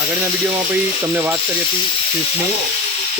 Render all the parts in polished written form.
આગળના વિડીયોમાં પછી તમને વાત કરી હતી સ્વિફ્ટની,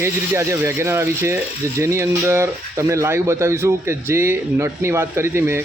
એ જ રીતે આજે વેગેનર આવી છે, જેની અંદર તમને લાઈવ બતાવીશું કે જે નટની વાત કરી હતી મેં,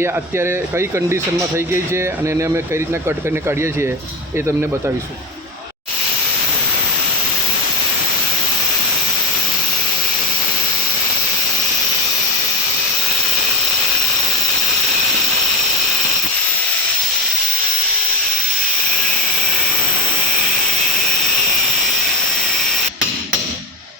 એ અત્યારે કઈ કન્ડિશનમાં થઈ ગઈ છે અને એને અમે કઈ રીતના કટ કરીને કાઢીએ છીએ એ તમને બતાવીશું.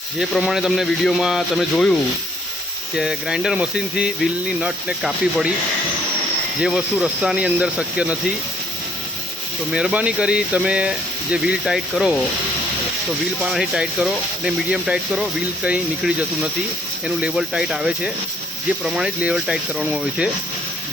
જે પ્રમાણે તમને વિડીયોમાં તમે જોયું કે ગ્રાઇન્ડર મશીનથી વ્હીલની નટને કાપી પડી, જે વસ્તુ રસ્તાની અંદર શક્ય નથી. તો મહેરબાની કરી તમે જે વ્હીલ ટાઈટ કરો તો વ્હીલ પાનાથી ટાઈટ કરો અને મીડિયમ ટાઈટ કરો. વ્હીલ કંઈ નીકળી જતું નથી, એનું લેવલ ટાઈટ આવે છે, જે પ્રમાણે જ લેવલ ટાઈટ કરવાનું આવે છે,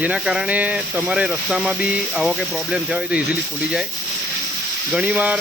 જેના કારણે તમારે રસ્તામાં બી આવો કંઈ પ્રોબ્લેમ થયો હોય તો ઇઝીલી ખુલી જાય. ઘણીવાર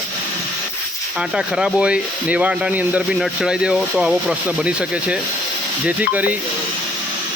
આંટા ખરાબ હોય ને એવા આંટાની અંદર બી નટ ચડાવી દેવો તો આવો પ્રશ્ન બની શકે છે. જેથી કરી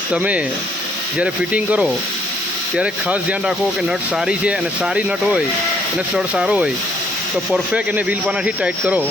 તમે જ્યારે ફિટિંગ કરો ત્યારે ખાસ ધ્યાન રાખો કે નટ સારી છે, અને સારી નટ હોય અને સ્ટડ સારો હોય તો પરફેક્ટ એને વ્હીલ પાનાથી ટાઈટ કરો,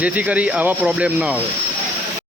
જેથી કરી આવા પ્રોબ્લેમ ન આવે.